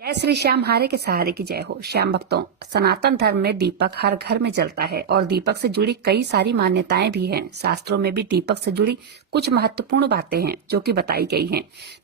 जय श्री श्याम, हारे के सहारे की जय हो। श्याम भक्तों, सनातन धर्म में दीपक हर घर में जलता है और दीपक से जुड़ी कई सारी मान्यताएं भी हैं। शास्त्रों में भी दीपक से जुड़ी कुछ महत्वपूर्ण बातें हैं जो कि बताई गई हैं।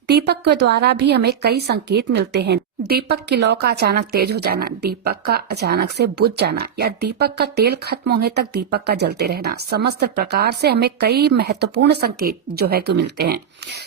दीपक के द्वारा भी हमें कई संकेत मिलते हैं। दीपक की लौ का अचानक तेज हो जाना, दीपक का अचानक से बुझ जाना या दीपक का तेल खत्म होने तक दीपक का जलते रहना, समस्त प्रकार से हमें कई महत्वपूर्ण संकेत जो है कि मिलते हैं।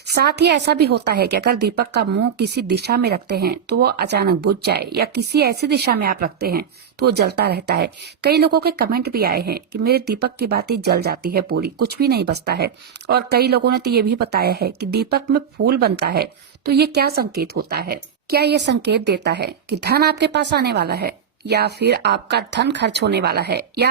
साथ ही ऐसा भी होता है कि अगर दीपक का मुंह किसी दिशा में रखते हैं तो वो अचानक बुझ जाए, या किसी ऐसी दिशा में आप रखते हैं तो वो जलता रहता है। कई लोगों के कमेंट भी आए हैं कि मेरे दीपक की बाती जल जाती है, पूरी कुछ भी नहीं बचता है। और कई लोगों ने तो ये भी बताया है कि दीपक में फूल बनता है, तो ये क्या संकेत होता है? क्या ये संकेत देता है कि धन आपके पास आने वाला है, या फिर आपका धन खर्च होने वाला है, या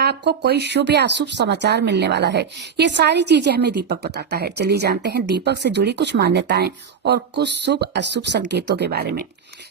आपको कोई शुभ या अशुभ समाचार मिलने वाला है? ये सारी चीजें हमें दीपक बताता है। चलिए जानते हैं दीपक से जुड़ी कुछ मान्यताएं और कुछ शुभ अशुभ संकेतों के बारे में।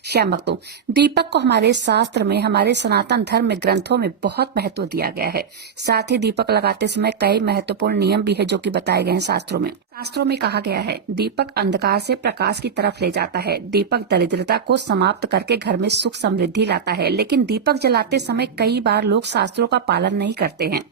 श्याम भक्तों, दीपक को हमारे शास्त्र में, हमारे सनातन धर्म में, ग्रंथों में बहुत महत्व दिया गया है। साथ ही दीपक लगाते समय कई महत्वपूर्ण नियम भी है जो कि बताए गए हैं शास्त्रों में। शास्त्रों में कहा गया है, दीपक अंधकार से प्रकाश की तरफ ले जाता है। दीपक दरिद्रता को समाप्त करके घर में सुख समृद्धि लाता है। लेकिन दीपक जलाते समय कई बार लोग शास्त्रों का पालन नहीं करते हैं,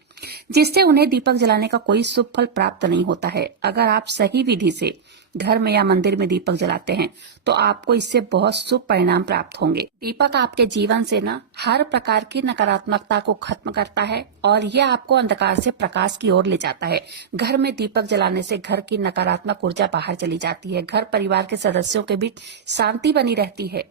जिससे उन्हें दीपक जलाने का कोई शुभ फल प्राप्त नहीं होता है। अगर आप सही विधि से घर में या मंदिर में दीपक जलाते हैं तो आपको इससे बहुत शुभ परिणाम प्राप्त होंगे। दीपक आपके जीवन से हर प्रकार की नकारात्मकता को खत्म करता है और यह आपको अंधकार से प्रकाश की ओर ले जाता है। घर में दीपक जलाने से घर की नकारात्मक ऊर्जा बाहर चली जाती है। घर परिवार के सदस्यों के बीच शांति बनी रहती है।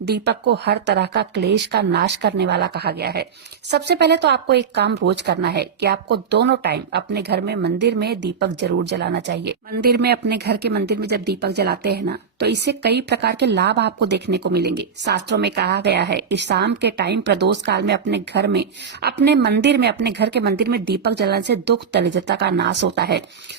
दीपक को हर तरह का क्लेश का नाश करने वाला कहा गया है। सबसे पहले तो आपको एक काम रोज करना है कि आपको दोनों टाइम अपने घर में, मंदिर में दीपक जरूर जलाना चाहिए। मंदिर में, अपने घर के मंदिर में जब दीपक जलाते हैं तो इससे कई प्रकार के लाभ आपको देखने को मिलेंगे। शास्त्रों में कहा गया है कि शाम के टाइम प्रदोष काल में अपने घर में, अपने मंदिर में, अपने घर के मंदिर में दीपक जलाने से दुख दरिद्रता का नाश होता है।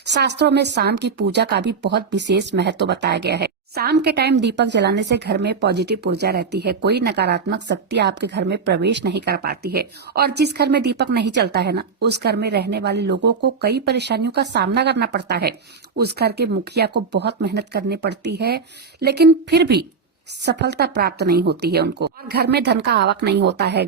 शास्त्रों में शाम की पूजा का भी बहुत विशेष महत्व बताया गया है। शाम के टाइम दीपक जलाने से घर में पॉजिटिव ऊर्जा रहती है। कोई नकारात्मक शक्ति आपके घर में प्रवेश नहीं कर पाती है। और जिस घर में दीपक नहीं जलता है उस घर में रहने वाले लोगों को कई परेशानियों का सामना करना पड़ता है। उस घर के मुखिया को बहुत मेहनत करनी पड़ती है, लेकिन फिर भी सफलता प्राप्त नहीं होती है उनको। और घर में धन का आवक नहीं होता है।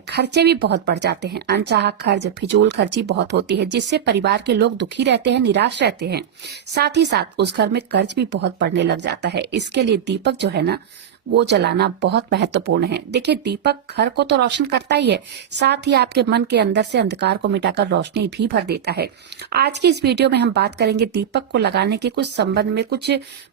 खर्चे भी बहुत बढ़ जाते हैं। अनचाहा खर्च, फिजूल खर्ची बहुत होती है, जिससे परिवार के लोग दुखी रहते हैं, निराश रहते हैं। साथ ही साथ उस घर में कर्ज भी बहुत बढ़ने लग जाता है। इसके लिए दीपक जो है वो जलाना बहुत महत्वपूर्ण है। देखिए, दीपक घर को तो रोशन करता ही है, साथ ही आपके मन के अंदर से अंधकार को मिटाकर रोशनी भी भर देता है। आज की इस वीडियो में हम बात करेंगे दीपक को लगाने के कुछ संबंध में कुछ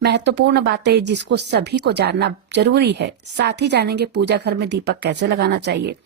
महत्वपूर्ण बातें जिसको सभी को जानना जरूरी है। साथ ही जानेंगे पूजा घर में दीपक कैसे लगाना चाहिए,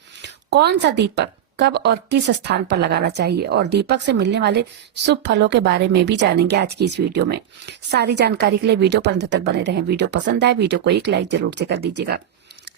कौन सा दीपक कब और किस स्थान पर लगाना चाहिए, और दीपक से मिलने वाले शुभ फलों के बारे में भी जानेंगे आज की इस वीडियो में। सारी जानकारी के लिए वीडियो पर अंत तक बने रहें। वीडियो पसंद आए वीडियो को एक लाइक जरूर से कर दीजिएगा।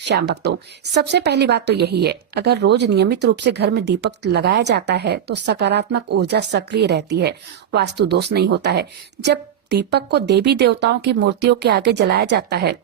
श्याम भक्तों, सबसे पहली बात तो यही है, अगर रोज नियमित रूप से घर में दीपक लगाया जाता है तो सकारात्मक ऊर्जा सक्रिय रहती है, वास्तु दोष नहीं होता है। जब दीपक को देवी देवताओं की मूर्तियों के आगे जलाया जाता है,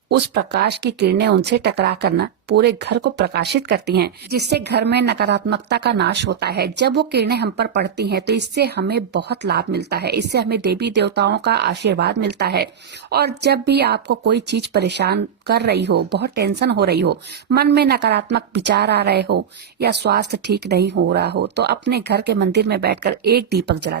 उस प्रकाश की किरणें उनसे टकरा करना पूरे घर को प्रकाशित करती हैं, जिससे घर में नकारात्मकता का नाश होता है। जब वो किरणें हम पर पड़ती हैं तो इससे हमें बहुत लाभ मिलता है। इससे हमें देवी देवताओं का आशीर्वाद मिलता है। और जब भी आपको कोई चीज परेशान कर रही हो, बहुत टेंशन हो रही हो, मन में नकारात्मक विचार आ रहे हो, या स्वास्थ्य ठीक नहीं हो रहा हो, तो अपने घर के मंदिर में बैठकर एक दीपक जला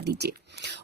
दीजिए।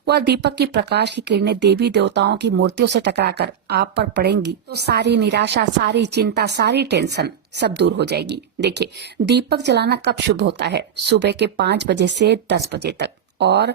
वह दीपक की प्रकाश की किरणें देवी देवताओं की मूर्तियों से टकराकर आप पर पड़ेंगी तो सारी निराशा, सारी चिंता, सारी टेंशन सब दूर हो जाएगी। देखिए, दीपक जलाना कब शुभ होता है? सुबह के 5 बजे से 10 बजे तक, और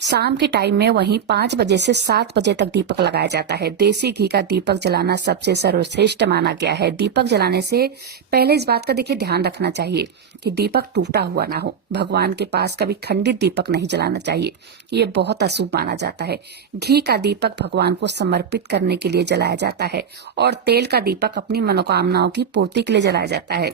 शाम के टाइम में वहीं 5 बजे से 7 बजे तक दीपक लगाया जाता है। देसी घी का दीपक जलाना सबसे सर्वश्रेष्ठ माना गया है। दीपक जलाने से पहले इस बात का देखिए ध्यान रखना चाहिए कि दीपक टूटा हुआ ना हो। भगवान के पास कभी खंडित दीपक नहीं जलाना चाहिए, ये बहुत अशुभ माना जाता है। घी का दीपक भगवान को समर्पित करने के लिए जलाया जाता है, और तेल का दीपक अपनी मनोकामनाओं की पूर्ति के लिए जलाया जाता है।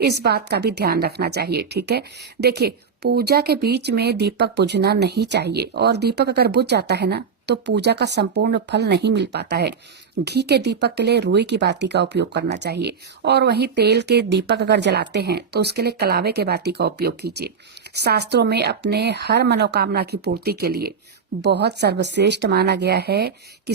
इस बात का भी ध्यान रखना चाहिए, ठीक है। देखिए, पूजा के बीच में दीपक बुझना नहीं चाहिए, और दीपक अगर बुझ जाता है तो पूजा का संपूर्ण फल नहीं मिल पाता है। घी के दीपक के लिए रुई की बाती का उपयोग करना चाहिए, और वहीं तेल के दीपक अगर जलाते हैं तो उसके लिए कलावे के बाती का उपयोग कीजिए। शास्त्रों में अपने हर मनोकामना की पूर्ति के लिए बहुत सर्वश्रेष्ठ माना गया है कि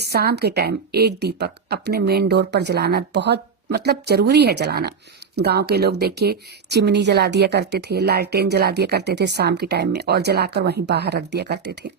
शाम के टाइम एक दीपक अपने मेन डोर पर जलाना बहुत मतलब जरूरी है जलाना। गांव के लोग देखिए चिमनी जला दिया करते थे, लालटेन जला दिया करते थे शाम के टाइम में और जलाकर वहीं बाहर रख दिया करते थे।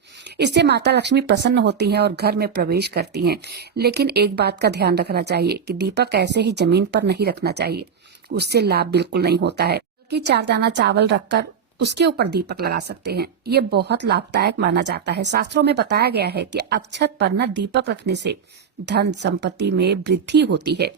इससे माता लक्ष्मी प्रसन्न होती हैं और घर में प्रवेश करती हैं। लेकिन एक बात का ध्यान रखना चाहिए कि दीपक ऐसे ही जमीन पर नहीं रखना चाहिए, उससे लाभ बिल्कुल नहीं होता है। बल्कि 4 दाना चावल रखकर उसके ऊपर दीपक लगा सकते हैं, ये बहुत लाभदायक माना जाता है। शास्त्रों में बताया गया है कि अक्षत पर न दीपक रखने से धन संपत्ति में वृद्धि होती है।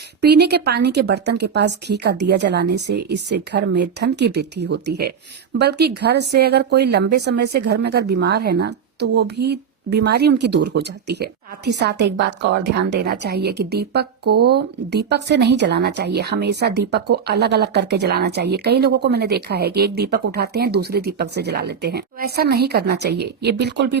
पीने के पानी के बर्तन के पास घी का दिया जलाने से इससे घर में धन की वृद्धि होती है। बल्कि घर से अगर कोई लंबे समय से घर में अगर बीमार है ना, तो वो भी बीमारी उनकी दूर हो जाती है। साथ ही साथ एक बात का और ध्यान देना चाहिए कि दीपक से नहीं जलाना चाहिए, हमेशा दीपक को अलग अलग करके जलाना चाहिए। कई लोगों को मैंने देखा है कि एक दीपक उठाते हैं दूसरे दीपक से जला लेते हैं, तो ऐसा नहीं करना चाहिए। ये बिल्कुल भी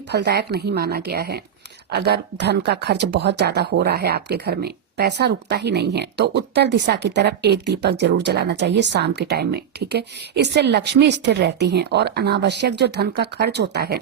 फलदायक नहीं माना गया है। अगर धन का खर्च बहुत ज्यादा हो रहा है आपके घर में, पैसा रुकता ही नहीं है, तो उत्तर दिशा की तरफ एक दीपक जरूर जलाना चाहिए शाम के टाइम में, ठीक है। इससे लक्ष्मी स्थिर रहती हैं और अनावश्यक जो धन का खर्च होता है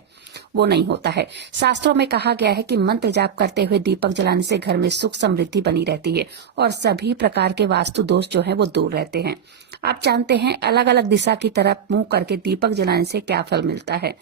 वो नहीं होता है। शास्त्रों में कहा गया है कि मंत्र जाप करते हुए दीपक जलाने से घर में सुख समृद्धि बनी रहती है और सभी प्रकार के वास्तु दोष जो है वो दूर रहते हैं। आप जानते हैं अलग अलग दिशा की तरफ मुंह करके दीपक जलाने से क्या फल मिलता है।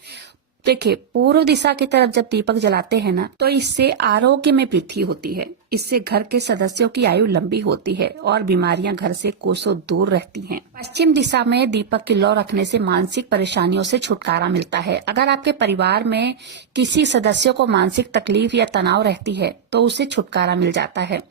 देखिए, पूर्व दिशा की तरफ जब दीपक जलाते हैं ना, तो इससे आरोग्य में वृद्धि होती है। इससे घर के सदस्यों की आयु लंबी होती है और बीमारियां घर से कोसों दूर रहती हैं। पश्चिम दिशा में दीपक की लौ रखने से मानसिक परेशानियों से छुटकारा मिलता है। अगर आपके परिवार में किसी सदस्य को मानसिक तकलीफ या तनाव रहती है तो उसे छुटकारा मिल जाता है।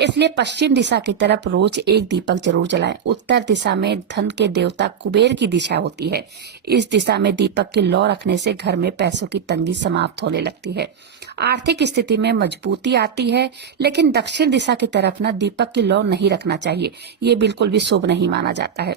इसलिए पश्चिम दिशा की तरफ रोज एक दीपक जरूर जलाएं। उत्तर दिशा में धन के देवता कुबेर की दिशा होती है। इस दिशा में दीपक की लौ रखने से घर में पैसों की तंगी समाप्त होने लगती है, आर्थिक स्थिति में मजबूती आती है। लेकिन दक्षिण दिशा की तरफ ना दीपक की लौ नहीं रखना चाहिए, ये बिल्कुल भी शुभ नहीं माना जाता है।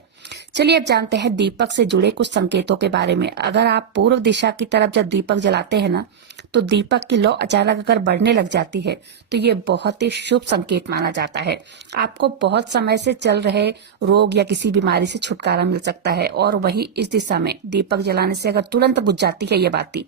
चलिए अब जानते हैं दीपक से जुड़े कुछ संकेतों के बारे में। अगर आप पूर्व दिशा की तरफ जब दीपक जलाते हैं ना, तो दीपक की लौ अचानक अगर बढ़ने लग जाती है तो ये बहुत ही शुभ संकेत माना जाता है। आपको बहुत समय से चल रहे रोग या किसी बीमारी से छुटकारा मिल सकता है। और वहीं इस दिशा में दीपक जलाने से अगर तुरंत बुझ जाती है ये बाती,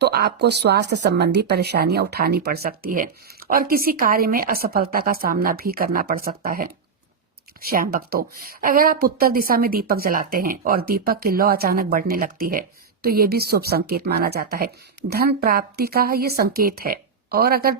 तो आपको स्वास्थ्य संबंधी परेशानियां उठानी पड़ सकती है और किसी कार्य में असफलता का सामना भी करना पड़ सकता है। श्याम भक्तों, अगर आप उत्तर दिशा में दीपक जलाते हैं और दीपक की लौ अचानक बढ़ने लगती है तो ये भी शुभ संकेत माना जाता है। धन प्राप्ति का ये संकेत है। और अगर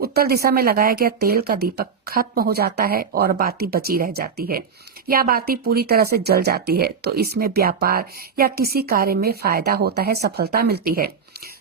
उत्तर दिशा में लगाया गया तेल का दीपक खत्म हो जाता है और बाती बची रह जाती है या बाती पूरी तरह से जल जाती है, तो इसमें व्यापार या किसी कार्य में फायदा होता है, सफलता मिलती है।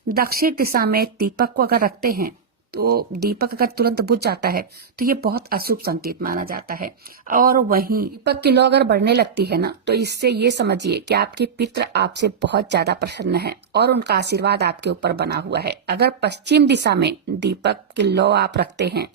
दक्षिण दिशा में दीपक को अगर रखते हैं तो दीपक अगर तुरंत बुझ जाता है तो ये बहुत अशुभ संकेत माना जाता है। और वहीं दीपक की लौ अगर बढ़ने लगती है ना, तो इससे ये समझिए कि आपके पितृ आपसे बहुत ज्यादा प्रसन्न है और उनका आशीर्वाद आपके ऊपर बना हुआ है। अगर पश्चिम दिशा में दीपक की लौ आप रखते हैं,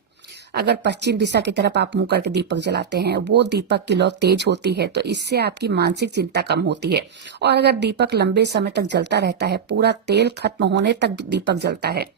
अगर पश्चिम दिशा की तरफ आप मुंह करके दीपक जलाते हैं, वो दीपक की लौ तेज होती है, तो इससे आपकी मानसिक चिंता कम होती है। और अगर दीपक लंबे समय तक जलता रहता है, पूरा तेल खत्म होने तक दीपक जलता है,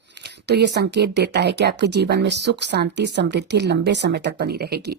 तो ये संकेत देता है कि आपके जीवन में सुख शांति समृद्धि लंबे समय तक बनी रहेगी।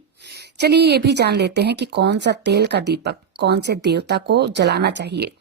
चलिए ये भी जान लेते हैं कि कौन सा तेल का दीपक कौन से देवता को जलाना चाहिए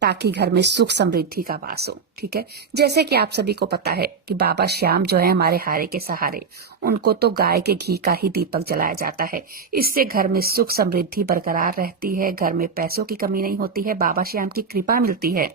ताकि घर में सुख समृद्धि का वास हो। ठीक है, जैसे कि आप सभी को पता है कि बाबा श्याम जो है हमारे हारे के सहारे, उनको तो गाय के घी का ही दीपक जलाया जाता है। इससे घर में सुख समृद्धि बरकरार रहती है, घर में पैसों की कमी नहीं होती है, बाबा श्याम की कृपा मिलती है।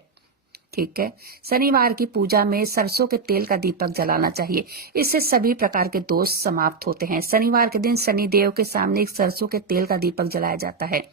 ठीक है, शनिवार की पूजा में सरसों के तेल का दीपक जलाना चाहिए। इससे सभी प्रकार के दोष समाप्त होते हैं। शनिवार के दिन शनि देव के सामने एक सरसों के तेल का दीपक जलाया जाता है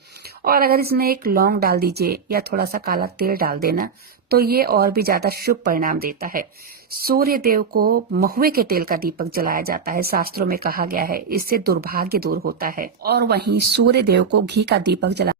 और अगर इसमें एक लौंग डाल दीजिए या थोड़ा सा काला तेल डाल देना, तो ये और भी ज्यादा शुभ परिणाम देता है। सूर्य देव को महुए के तेल का दीपक जलाया जाता है, शास्त्रों में कहा गया है इससे दुर्भाग्य दूर होता है। और वहीं सूर्य देव को घी का दीपक जला